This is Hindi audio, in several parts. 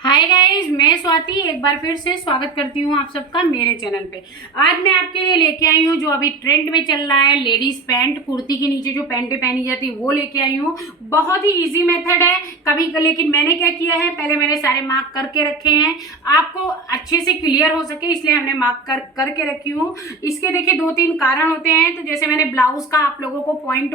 हाय गाइस, मैं स्वाति एक बार फिर से स्वागत करती हूँ आप सबका मेरे चैनल पे। आज मैं आपके लिए लेके आई हूँ जो अभी ट्रेंड में चल रहा है, लेडीज पैंट। कुर्ती के नीचे जो पैंटें पहनी जाती है वो लेके आई हूँ। बहुत ही इजी मेथड है कभी, लेकिन मैंने क्या किया है, पहले मैंने सारे मार्क करके रखे हैं आपको अच्छे से क्लियर हो सके, इसलिए हमने मार्क करके रखी हूँ। इसके देखिए 2-3 कारण होते हैं। तो जैसे मैंने ब्लाउज का आप लोगों को पॉइंट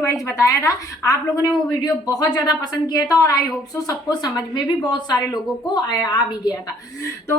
वाइज बताया था, आप लोगों ने वो वीडियो बहुत ज्यादा पसंद किया था और आई होप सो सबको समझ में भी बहुत सारे लोगों को आ भी गया था। तो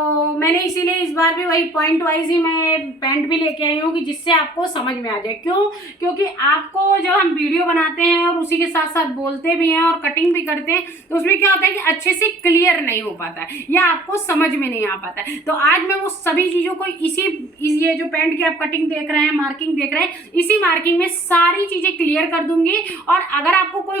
मैंने इसीलिए इस बार भी वही पॉइंट वाइज ही मैं पैंट भी लेके आई हूँ कि जिससे आपको समझ में आ जाए। क्यों? क्योंकि आपको जब हम वीडियो बनाते हैं और उसी के साथ साथ बोलते भी हैं और कटिंग भी करते हैं तो उसमें क्या होता है कि अच्छे से क्लियर नहीं हो पाता है या आपको समझ में नहीं आ पाता है। तो आज मैं वो सभी चीजों को ये जो पैंट की आप कटिंग देख रहे हैं, मार्किंग देख रहे हैं, इसी मार्किंग में सारी चीजें क्लियर कर दूंगी। और अगर आपको कोई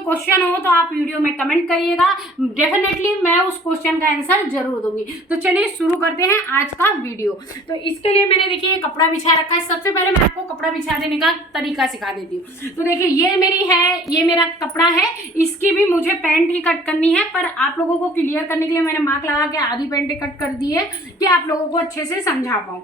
क्वेश्चन हो तो आप वीडियो में कमेंट करिएगा, डेफिनेटली मैं उस क्वेश्चन का आंसर जरूर दूंगी। तो चलिए शुरू करते हैं आज का वीडियो। तो इसके लिए मैंने देखिए कपड़ा बिछा रखा है। सबसे पहले मैं आपको कपड़ा बिछा देने का तरीका सिखा देती हूँ। तो देखिए ये मेरा कपड़ा है, इसकी भी मुझे पैंट ही कट करनी है, पर आप लोगों को क्लियर करने के लिए मैंने मार्क लगा के आधी पैंटें कट कर दी है कि आप लोगों को अच्छे से समझा पाऊं।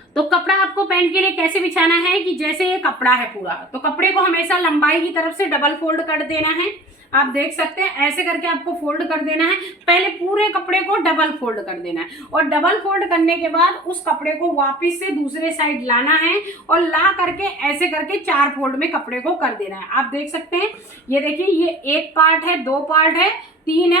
तो कपड़ा आपको पैंट के लिए कैसे बिछाना है कि जैसे ये कपड़ा है पूरा, तो कपड़े को हमेशा लंबाई की तरफ से डबल फोल्ड कर देना है। आप देख सकते हैं ऐसे करके आपको फोल्ड कर देना है। पहले पूरे कपड़े को डबल फोल्ड कर देना है और डबल फोल्ड करने के बाद उस कपड़े को वापस से दूसरे साइड लाना है और ला करके ऐसे करके 4 फोल्ड में कपड़े को कर देना है। आप देख सकते हैं, ये देखिए ये 1 पार्ट है, 2 पार्ट है, 3 है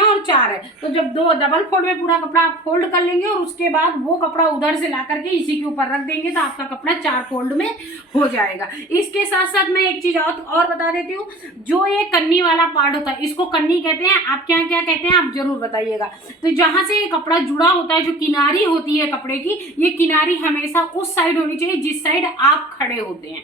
और 4 है। तो जब 2 डबल फोल्ड में पूरा कपड़ा आप फोल्ड कर लेंगे और उसके बाद वो कपड़ा उधर से ला करके इसी के ऊपर रख देंगे तो आपका कपड़ा 4 फोल्ड में हो जाएगा। इसके साथ साथ मैं एक चीज और बता देती हूँ, जो ये कन्नी वाला पार्ट होता है इसको कन्नी कहते हैं, आप क्या क्या कहते हैं आप जरूर बताइएगा। तो जहां से ये कपड़ा जुड़ा होता है, जो किनारी होती है कपड़े की, ये किनारी हमेशा उस साइड होनी चाहिए जिस साइड आप खड़े होते हैं।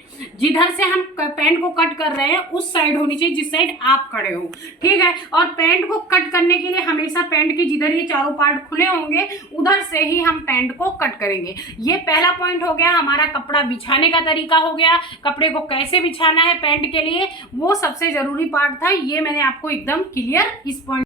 जिधर से हम पैंट को कट कर रहे हैं उस साइड होनी चाहिए जिस साइड आप खड़े हो, ठीक है। और पैंट को कट करने के लिए हमेशा पैंट के जिधर ये चारों पार्ट खुले होंगे उधर से ही हम पैंट को कट करेंगे। ये पहला पॉइंट हो गया, हमारा कपड़ा बिछाने का तरीका हो गया। कपड़े को कैसे बिछाना है पैंट के लिए वो सबसे जरूरी पार्ट था, ये मैंने आपको एकदम क्लियर इस पॉइंट।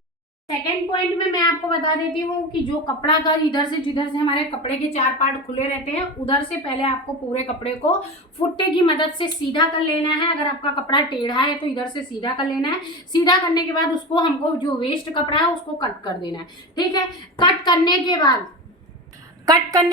सेकेंड पॉइंट में मैं आपको बता देती हूँ कि जो कपड़ा का जिधर से हमारे कपड़े के 4 पार्ट खुले रहते हैं उधर से पहले आपको पूरे कपड़े को फुट्टे की मदद से सीधा कर लेना है। अगर आपका कपड़ा टेढ़ा है तो इधर से सीधा कर लेना है। सीधा करने के बाद उसको हमको जो वेस्ट कपड़ा है उसको कट कर देना है, ठीक है। कट करने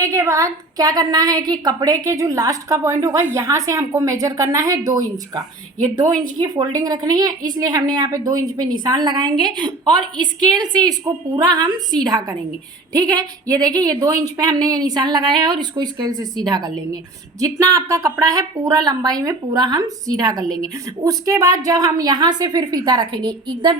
के बाद क्या करना है कि कपड़े के जो लास्ट का पॉइंट होगा यहाँ से हमको मेजर करना है 2 इंच का। ये 2 इंच की फोल्डिंग रखनी है, इसलिए हमने यहाँ पे 2 इंच पे निशान लगाएंगे और स्केल से इसको पूरा हम सीधा करेंगे, ठीक है। ये देखिए ये 2 इंच पे हमने ये निशान लगाया है और इसको स्केल से सीधा कर लेंगे। जितना आपका कपड़ा है पूरा लंबाई में पूरा हम सीधा कर लेंगे। उसके बाद जब हम यहाँ से फिर फीता रखेंगे, एकदम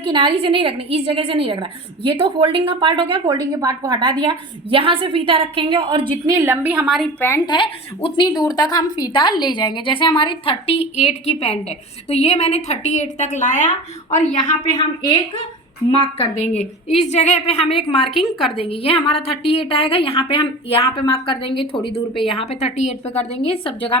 किनारी से नहीं रखना, इस जगह से नहीं रखना। ये तो फोल्डिंग का पार्ट हो गया, फोल्डिंग के पार्ट को हटा दिया, यहाँ से फीता रखेंगे और जितनी लंबी हमारी पैंट है उतनी दूर तक हम फीता ले जाएंगे। जैसे हमारी 38 की पैंट है तो ये मैंने 38 तक लाया और यहाँ पे हम एक मार्क कर देंगे, इस जगह पे हम एक मार्किंग कर देंगे। ये हमारा 38 आएगा, यहाँ पे हम यहाँ पे मार्क कर देंगे, थोड़ी दूर पे यहाँ पे 38 पे कर देंगे, सब जगह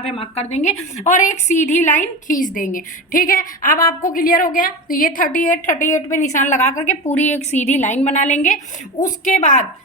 पे मार्क कर देंगे और एक सीधी लाइन खींच देंगे, ठीक है। अब आपको क्लियर हो गया। तो ये 38 पे निशान लगा करके पूरी एक सीधी लाइन बना लेंगे। उसके बाद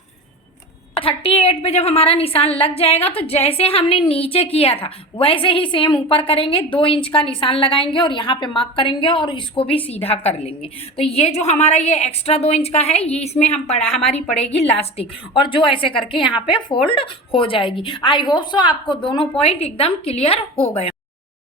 38 पे जब हमारा निशान लग जाएगा तो जैसे हमने नीचे किया था वैसे ही सेम ऊपर करेंगे, 2 इंच का निशान लगाएंगे और यहाँ पे मार्क करेंगे और इसको भी सीधा कर लेंगे। तो ये जो हमारा ये एक्स्ट्रा 2 इंच का है ये इसमें हमारी पड़ेगी लास्टिक और जो ऐसे करके यहाँ पे फोल्ड हो जाएगी। आई होप सो आपको दोनों पॉइंट एकदम क्लियर हो गए।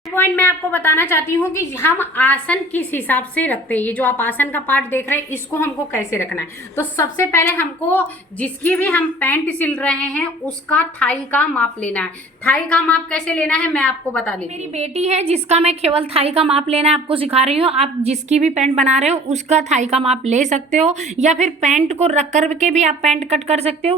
पॉइंट मैं आपको बताना चाहती हूँ कि हम आसन किस हिसाब से रखते हैं। ये जो आप आसन का पार्ट देख रहे हैं इसको हमको कैसे रखना है। तो सबसे पहले हमको जिसकी भी हम पैंट सिल रहे हैं उसका थाई का माप लेना है। थाई का माप कैसे लेना है मैं आपको बता देती हूँ। मेरी बेटी है जिसका मैं केवल थाई का माप लेना है आपको सिखा रही हूँ। आप जिसकी भी पैंट बना रहे हो उसका थाई का माप ले सकते हो या फिर पैंट को रख कर के भी आप पैंट कट कर सकते हो,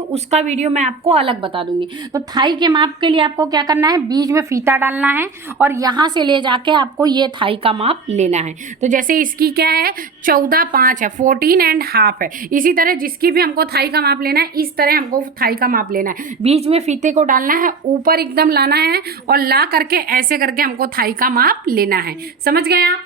उसका वीडियो मैं आपको अलग बता दूंगी। तो थाई के माप के लिए आपको क्या करना है, बीच में फीता डालना है और यहाँ से ले जाके आपको ये थाई का माप लेना है। तो जैसे इसकी क्या है 14.5 है, 14.5 है। इसी तरह जिसकी भी हमको थाई का माप लेना है इस तरह हमको थाई का माप लेना है। बीच में फीते को डालना है, ऊपर एकदम लाना है और ला करके ऐसे करके हमको थाई का माप लेना है। समझ गए आप?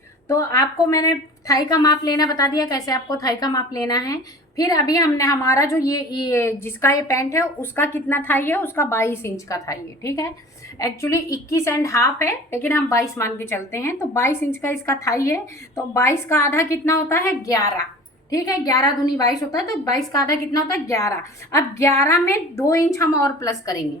तो आपको मैंने थाई का माप लेना बता दिया, कैसे आपको थाई का माप लेना है। फिर अभी हमने हमारा जो ये जिसका ये पैंट है उसका कितना थाई है, उसका 22 इंच का थाई है, ठीक है। एक्चुअली 21.5 है, लेकिन हम 22 मान के चलते हैं। तो 22 इंच का इसका थाई है। तो 22 का आधा कितना होता है, 11, ठीक है। 11 दूनी 22 होता है, तो 22 का आधा कितना होता है, 11। अब 11 में 2 इंच हम और प्लस करेंगे,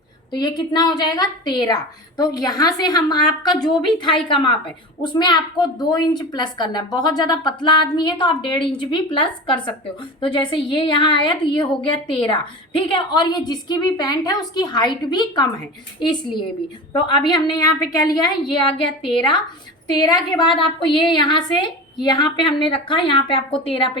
तो ये कितना हो जाएगा, 13। तो यहाँ से हम आपका जो भी थाई का माप है उसमें आपको 2 इंच प्लस करना है। बहुत ज़्यादा पतला आदमी है तो आप 1.5 इंच भी प्लस कर सकते हो। तो जैसे ये यहाँ आया तो ये हो गया 13, ठीक है। और ये जिसकी भी पैंट है उसकी हाइट भी कम है, इसलिए भी। तो अभी हमने यहाँ पे क्या लिया है, ये आ गया 13। 13 के बाद आपको ये यहाँ से यहाँ पे हमने रखा, यहाँ पे आपको 13 पे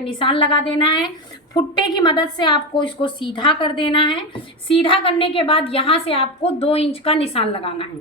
निशान लगा देना है। फुट्टे की मदद से आपको इसको सीधा कर देना है। सीधा करने के बाद यहाँ से आपको 2 इंच का निशान लगाना है।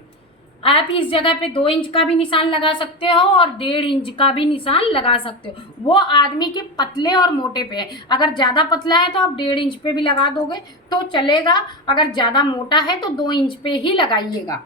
आप इस जगह पे 2 इंच का भी निशान लगा सकते हो और 1.5 इंच का भी निशान लगा सकते हो। वो आदमी के पतले और मोटे पे है। अगर ज़्यादा पतला है तो आप 1.5 इंच पे भी लगा दोगे तो चलेगा। अगर ज़्यादा मोटा है तो 2 इंच पे ही लगाइएगा।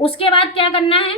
उसके बाद क्या करना है,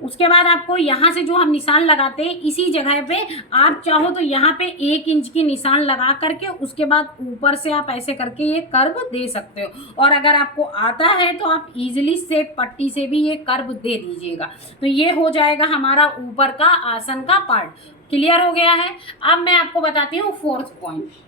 उसके बाद आपको यहाँ से जो हम निशान लगाते हैं इसी जगह पे आप चाहो तो यहाँ पे 1 इंच की निशान लगा करके उसके बाद ऊपर से आप ऐसे करके ये कर्व दे सकते हो। और अगर आपको आता है तो आप इजीली सेट पट्टी से भी ये कर्व दे दीजिएगा। तो ये हो जाएगा हमारा ऊपर का आसन का पार्ट। क्लियर हो गया है। अब मैं आपको बताती हूँ 4th पॉइंट।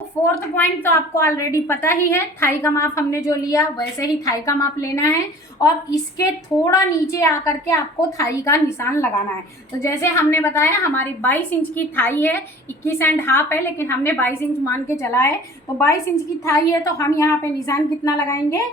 4th पॉइंट तो आपको ऑलरेडी पता ही है, थाई का माप हमने जो लिया वैसे ही थाई का माप लेना है और इसके थोड़ा नीचे आकर के आपको थाई का निशान लगाना है। तो जैसे हमने बताया हमारी 22 इंच की थाई है, 21.5 है, लेकिन हमने 22 इंच मान के चला है। तो 22 इंच की थाई है तो हम यहाँ पे निशान कितना लगाएंगे,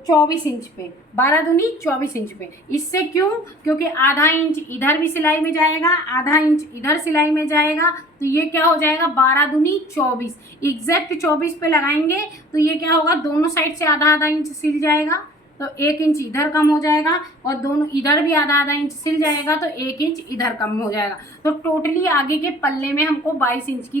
24 इंच पे, 12 दूनी 24 इंच पे। इससे क्यों, क्योंकि आधा इंच इधर भी सिलाई में जाएगा, आधा इंच इधर सिलाई में जाएगा, तो ये क्या हो जाएगा 12 दूनी 24। एग्जैक्ट 24 पे लगाएंगे तो ये क्या होगा, दोनों साइड से आधा आधा इंच सिल जाएगा, तो 1 इंच इधर कम हो जाएगा और दोनों इधर भी आधा आधा इंच सिल जाएगा तो 1 इंच इधर कम हो जाएगा। तो टोटली आगे के पल्ले में हमको 22 इंच की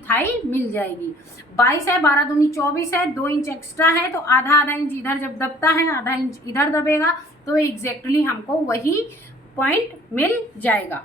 थाई मिल जाएगी। 22 है, 12 दूनी 24 है, 2 इंच एक्स्ट्रा है, तो आधा आधा इंच इधर जब दबता है आधा इंच इधर दबेगा, तो एग्जैक्टली हमको वही पॉइंट मिल जाएगा।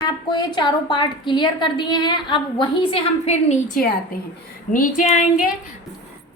आपको ये चारों पार्ट क्लियर कर दिए हैं। अब वहीं से हम फिर नीचे आते हैं। नीचे आएंगे,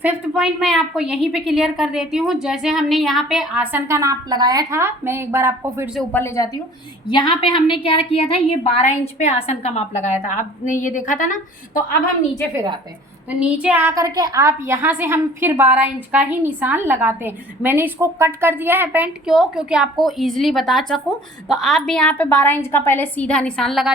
5th पॉइंट मैं आपको यहीं पे क्लियर कर देती हूँ। जैसे हमने यहाँ पे आसन का नाप लगाया था, मैं एक बार आपको फिर से ऊपर ले जाती हूँ। यहाँ पे हमने क्या किया था, ये 12 इंच पे आसन का माप लगाया था, आपने ये देखा था ना। तो अब हम नीचे फिर आते हैं। तो नीचे आकर के आप यहाँ से हम फिर 12 इंच का ही निशान लगाते हैं। मैंने इसको कट कर दिया है पैंट, क्यों, क्योंकि आपको ईजिली बता सकूँ। तो आप भी यहाँ पे 12 इंच का पहले सीधा निशान लगा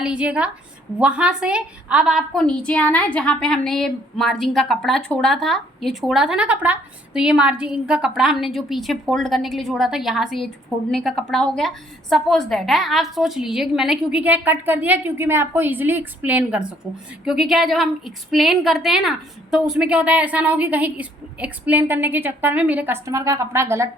लीजिएगा। वहाँ से अब आपको नीचे आना है, जहाँ पे हमने ये मार्जिन का कपड़ा छोड़ा था, ये छोड़ा था ना कपड़ा, तो ये मार्जिन का कपड़ा हमने जो पीछे फोल्ड करने के लिए छोड़ा था, यहाँ से ये फोड़ने का कपड़ा हो गया। सपोज दैट है, आप सोच लीजिए कि मैंने क्योंकि क्या कट कर दिया, क्योंकि मैं आपको इजीली एक्सप्लेन कर सकूँ। क्योंकि क्या है, जब हम एक्सप्लेन करते हैं ना तो उसमें क्या होता है, ऐसा ना हो कि कहीं एक्सप्लेन करने के चक्कर में मेरे कस्टमर का कपड़ा गलत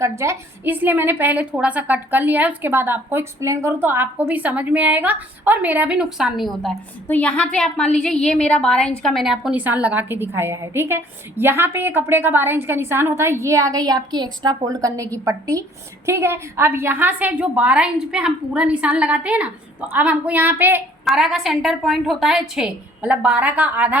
कट जाए, इसलिए मैंने पहले थोड़ा सा कट कर लिया है, उसके बाद आपको एक्सप्लेन करूँ तो आपको भी समझ में आएगा और मेरा भी नुकसान नहीं होता है। तो यहाँ पे आप मान लीजिए ये मेरा 12 इंच का मैंने आपको निशान लगा के दिखाया है, ठीक है। यहाँ पे ये कपड़े का 12 इंच का निशान होता है, ये आ गई आपकी एक्स्ट्रा फोल्ड करने की पट्टी, ठीक है। अब यहाँ से जो 12 इंच पे हम पूरा निशान लगाते हैं ना, तो अब हमको यहाँ पे 12 का सेंटर पॉइंट होता है 6, मतलब 12 का आधा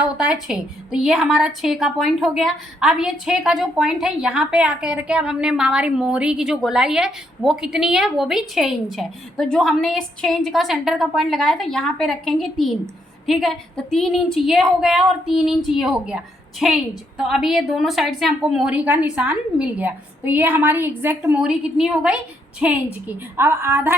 होता है 6, तो ये हमारा 6 का पॉइंट हो गया। अब ये 6 का जो पॉइंट है यहाँ पे आकर के अब हमने हमारी मोहरी की जो गोलाई है वो कितनी है, वो भी 6 इंच है। तो जो हमने इस 6 इंच का सेंटर का पॉइंट लगाया था यहाँ पे रखेंगे 3, ठीक है। तो 3 इंच ये हो गया और 3 इंच ये हो गया, 6 इंच। तो अभी ये दोनों साइड से हमको मोहरी का निशान मिल गया। तो ये हमारी एग्जैक्ट मोहरी कितनी हो गई, 6 इंच की। अब आधा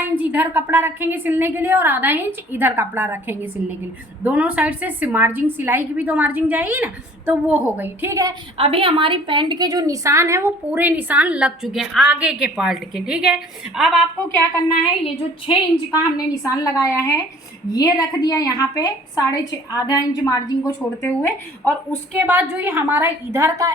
इंच इधर कपड़ा रखेंगे सिलने के लिए और आधा इंच इधर कपड़ा रखेंगे सिलने के लिए। दोनों साइड से मार्जिंग, सिलाई की भी तो मार्जिंग जाएगी ना, तो वो हो गई, ठीक है। अभी हमारी पैंट के जो निशान है वो पूरे निशान लग चुके हैं आगे के पार्ट के, ठीक है। अब आपको क्या करना है, ये जो 6 इंच का हमने निशान लगाया है ये रख दिया यहाँ पे 6.5 आधा इंच मार्जिन को छोड़ते हुए, और उसके बाद जो ये हमारा इधर का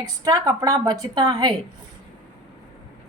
एक्स्ट्रा कपड़ा बचता है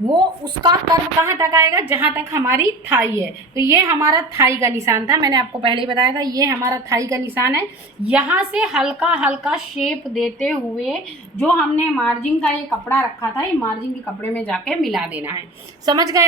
वो उसका कर्व कहाँ तक आएगा, जहाँ तक हमारी थाई है। तो ये हमारा थाई का निशान था, मैंने आपको पहले ही बताया था, ये हमारा थाई का निशान है। यहाँ से हल्का हल्का शेप देते हुए जो हमने मार्जिन का ये कपड़ा रखा था, ये मार्जिन के कपड़े में जाके मिला देना है। समझ गए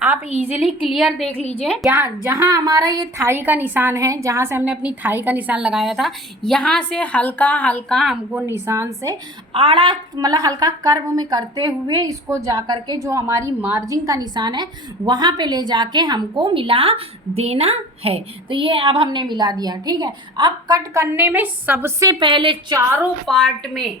आप इजीली क्लियर देख लीजिए। यहाँ जहाँ हमारा ये थाई का निशान है, जहाँ से हमने अपनी थाई का निशान लगाया था, यहाँ से हल्का हल्का हमको निशान से आड़ा मतलब हल्का कर्व में करते हुए इसको जा करके जो हमारी मार्जिन का निशान है वहाँ पे ले जाके हमको मिला देना है। तो ये अब हमने मिला दिया, ठीक है। अब कट करने में सबसे पहले चारों पार्ट में,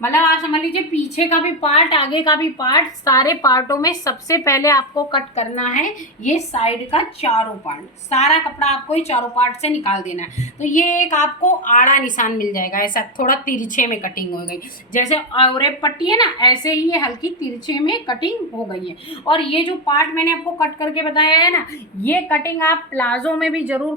मतलब आप समझ लीजिए पीछे का भी पार्ट आगे का भी पार्ट, सारे पार्टों में सबसे पहले आपको कट करना है ये साइड का चारों पार्ट। सारा कपड़ा आपको ये चारों पार्ट से निकाल देना है। तो ये एक आपको आड़ा निशान मिल जाएगा, ऐसा थोड़ा तिरछे में कटिंग हो गई, जैसे और पट्टी है ना, ऐसे ही ये हल्की तिरछे में कटिंग हो गई है। और ये जो पार्ट मैंने आपको कट करके बताया है ना, ये कटिंग आप प्लाजो में भी ज़रूर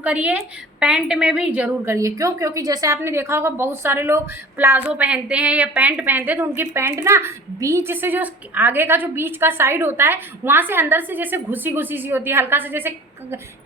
करिए, पैंट में भी ज़रूर करिए। क्यों? क्योंकि जैसे आपने देखा होगा बहुत सारे लोग प्लाजो पहनते हैं या पैंट पहनते हैं, तो उनकी पैंट ना बीच से जो आगे का जो बीच का साइड होता है वहाँ से अंदर से जैसे घुसी घुसी सी होती है, हल्का से जैसे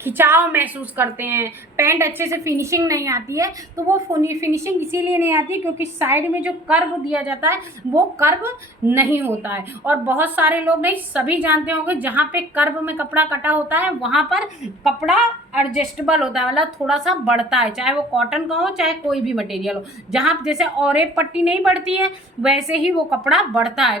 खिंचाव महसूस करते हैं, पैंट अच्छे से फिनिशिंग नहीं आती है। तो वो फिनिशिंग इसीलिए नहीं आती क्योंकि साइड में जो कर्व दिया जाता है वो कर्व नहीं होता है। और बहुत सारे लोग नहीं, सभी जानते होंगे जहाँ पे कर्व में कपड़ा कटा होता है वहाँ पर कपड़ा एडजस्टेबल होता है, मतलब थोड़ा सा बढ़ता है, चाहे वो कॉटन का हो चाहे कोई भी मटेरियल हो। जहाँ जैसे और पट्टी नहीं बढ़ती है वैसे ही वो कपड़ा बढ़ता है।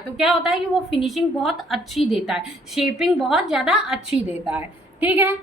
तो क्या होता है कि वो फिनिशिंग बहुत अच्छी देता है, शेपिंग बहुत ज़्यादा अच्छी देता है, ठीक है।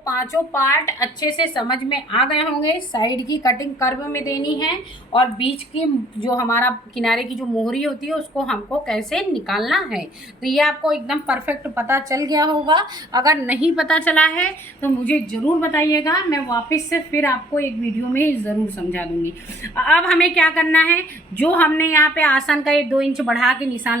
पांचों पार्ट अच्छे से समझ में आ गए होंगे। साइड की कटिंग कर्व में देनी है और बीच की जो हमारा किनारे की जो मोहरी होती है उसको हमको कैसे निकालना है। तो ये आपको एकदम परफेक्ट पता चल गया होगा। अगर नहीं पता चला है तो मुझे ज़रूर बताइएगा, मैं वापस से फिर आपको एक वीडियो में ज़रूर समझा दूँगी। अब हमें क्या करना है, जो हमने यहाँ पे आसन का ये 2 इंच बढ़ा के निशान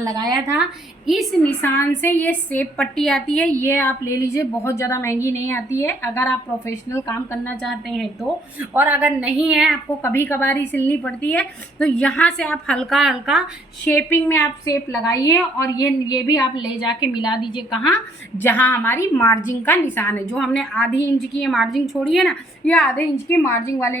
लगाया था, इस निशान से ये सेप पट्टी आती है, ये आप ले लीजिए, बहुत ज़्यादा महंगी नहीं आती है अगर आप प्रोफेशनल काम करना चाहते हैं तो। और अगर नहीं है, आपको कभी कभार ही सिलनी पड़ती है, तो यहाँ से आप हल्का हल्का शेपिंग में आप सेप लगाइए और ये भी आप ले जाके मिला दीजिए कहाँ, जहाँ हमारी मार्जिन का निशान है। जो हमने आधी इंच की ये मार्जिन छोड़ी है ना, ये आधे इंच की मार्जिन वाले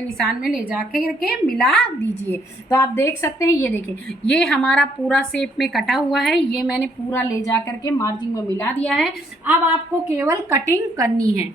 निशान में ले जाके करके मिला दीजिए। तो आप देख सकते हैं, ये देखिए ये हमारा पूरा सेप में कटा हुआ है, ये मैंने पूरा ले जा करके मार्जिन में मिला दिया है। अब आपको केवल कटिंग करनी है।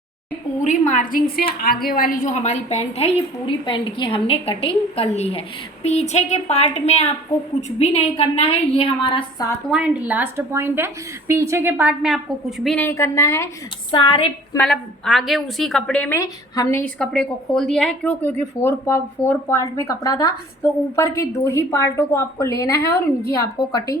पूरी मार्जिन से आगे वाली जो हमारी पैंट है, ये पूरी पैंट की हमने कटिंग कर ली है। पीछे के पार्ट में आपको कुछ भी नहीं करना है, ये हमारा 7वां एंड लास्ट पॉइंट है। पीछे के पार्ट में आपको कुछ भी नहीं करना है, सारे मतलब आगे उसी कपड़े में हमने इस कपड़े को खोल दिया है। क्यों? क्योंकि 4 पार्ट में कपड़ा था, तो ऊपर के 2 ही पार्टों को आपको लेना है और उनकी आपको कटिंग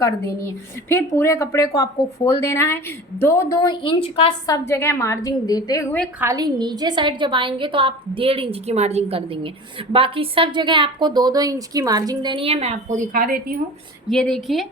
कर देनी है। फिर पूरे कपड़े को आपको खोल देना है। 2-2 इंच का सब जगह मार्जिन देते हुए खाली नीचे साइड जब आएंगे तो आप 1.5 इंच की मार्जिन कर देंगे। बाकी सब जगह आपको 2-2 इंच की मार्जिन देनी है। मैं आपको दिखा देती हूँ, ये देखिए,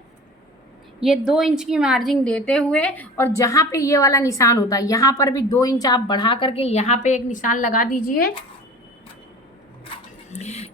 ये 2 इंच की मार्जिन देते हुए और जहाँ पे ये वाला निशान होता है यहाँ पर भी 2 इंच आप बढ़ा करके यहाँ पे एक निशान लगा दीजिए।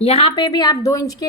यहाँ पे भी आप 2 इंच के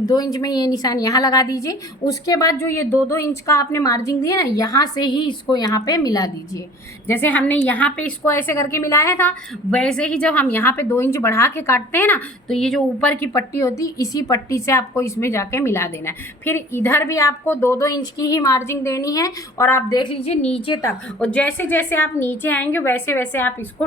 2 इंच में ये निशान यहाँ लगा दीजिए। उसके बाद जो ये 2-2 इंच का आपने मार्जिन दिया ना, यहाँ से ही इसको यहाँ पे मिला दीजिए। जैसे हमने यहाँ पे इसको ऐसे करके मिलाया था, वैसे ही जब हम यहाँ पे 2 इंच बढ़ा के काटते हैं ना, तो ये जो ऊपर की पट्टी होती है, इसी पट्टी से आपको इसमें जाके मिला देना है। फिर इधर भी आपको 2-2 इंच की ही मार्जिन देनी है और आप देख लीजिए नीचे तक। और जैसे जैसे आप नीचे आएंगे वैसे वैसे आप इसको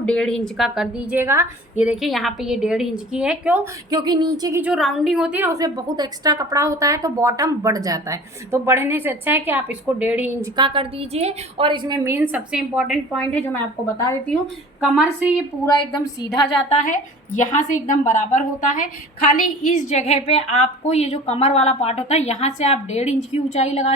1.5 इंच का कर दीजिएगा। ये देखिए यहाँ पे ये 1.5 इंच की है। क्यों? क्योंकि नीचे की जो राउंडिंग होती है ना, उसमें बहुत एक्स्ट्रा कपड़ा होता है तो बॉटम बढ़ जाता है। तो बढ़ने से अच्छा है कि आप इसको 1.5 इंच का कर दीजिए। और इसमें मेन सबसे इम्पॉर्टेंट पॉइंट है जो मैं आपको बता देती हूँ, कमर से ये पूरा एकदम सीधा जाता है, यहाँ से एकदम बराबर होता है। खाली इस जगह पे आपको ये जो कमर वाला पार्ट होता है, यहाँ से आप 1.5 इंच की ऊंचाई लगा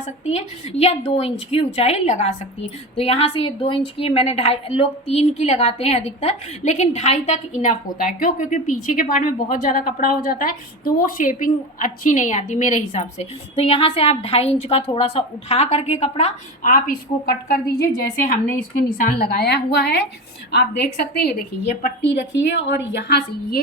सकती हैं या 2 इंच की ऊंचाई लगा सकती हैं। तो यहाँ से ये 2 इंच की, मैंने 2.5, लोग 3 की लगाते हैं अधिकतर, लेकिन 2.5 तक इनफ होता है। क्यों? क्योंकि पीछे के पार्ट में बहुत ज़्यादा कपड़ा हो जाता है तो वो शेपिंग अच्छी नहीं आती मेरे हिसाब से। तो यहाँ से आप 2.5 इंच का थोड़ा सा उठा करके कपड़ा आप इसको कट कर दीजिए, जैसे हमने इसके निशान लगाया हुआ है। आप देख सकते हैं, ये देखिए ये पट्टी रखी है और यहाँ से ये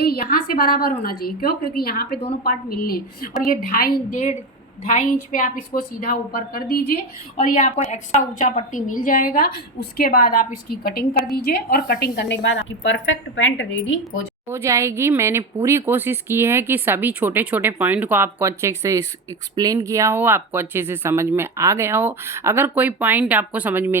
यहाँ से बराबर होना चाहिए। क्यों? क्योंकि यहाँ पे दोनों पार्ट मिलने हैं। और ये 2.5 2.5 इंच पे आप इसको सीधा ऊपर कर दीजिए और ये आपको एक्स्ट्रा ऊंचा पट्टी मिल जाएगा। उसके बाद आप इसकी कटिंग कर दीजिए और कटिंग करने के बाद आपकी परफेक्ट पैंट रेडी हो जाएगी। मैंने पूरी कोशिश की है कि सभी छोटे छोटे पॉइंट को आपको अच्छे से एक्सप्लेन किया हो, आपको अच्छे से समझ में आ गया हो। अगर कोई पॉइंट आपको समझ में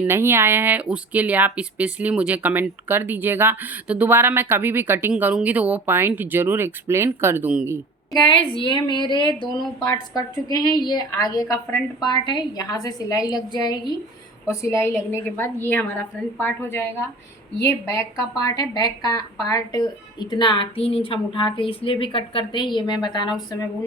नहीं आया है उसके लिए आप स्पेशली मुझे कमेंट कर दीजिएगा, तो दोबारा मैं कभी भी कटिंग करूँगी तो वो पॉइंट ज़रूर एक्सप्लेन कर दूँगी। गाइज ये मेरे दोनों पार्ट्स कट चुके हैं। ये आगे का फ्रंट पार्ट है, यहाँ से सिलाई लग जाएगी और सिलाई लगने के बाद ये हमारा फ्रंट पार्ट हो जाएगा। ये बैक का पार्ट है। बैक का पार्ट इतना 3 इंच हम उठा के इसलिए भी कट करते हैं, ये मैं बताना उस समय भूल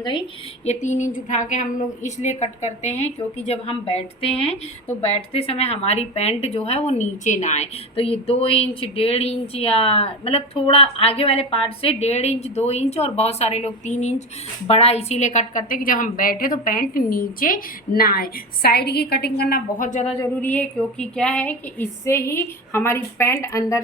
गई। ये 3 इंच उठा के हम लोग इसलिए कट करते हैं क्योंकि जब हम बैठते हैं तो बैठते समय हमारी पैंट जो है वो नीचे ना आए। तो ये 2 इंच 1.5 इंच या मतलब थोड़ा आगे वाले पार्ट से 1.5 इंच 2 इंच और बहुत सारे लोग 3 इंच बड़ा इसीलिए कट करते हैं कि जब हम बैठे तो पैंट नीचे ना आए। साइड की कटिंग करना बहुत ज़्यादा ज़रूरी है क्योंकि क्या है कि इससे ही हमारी पैंट अंदर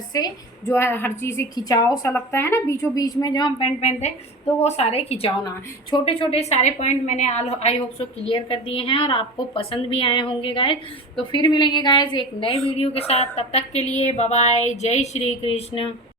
से जो है हर चीज़ से खिंचाव सा लगता है ना, बीचों बीच में जो हम पैंट पहनते हैं तो वो सारे खिंचाव ना। छोटे छोटे सारे पॉइंट मैंने आई होप सो क्लियर कर दिए हैं और आपको पसंद भी आए होंगे गाइस। तो फिर मिलेंगे गाइस एक नए वीडियो के साथ, तब तक के लिए बाय बाय, जय श्री कृष्ण।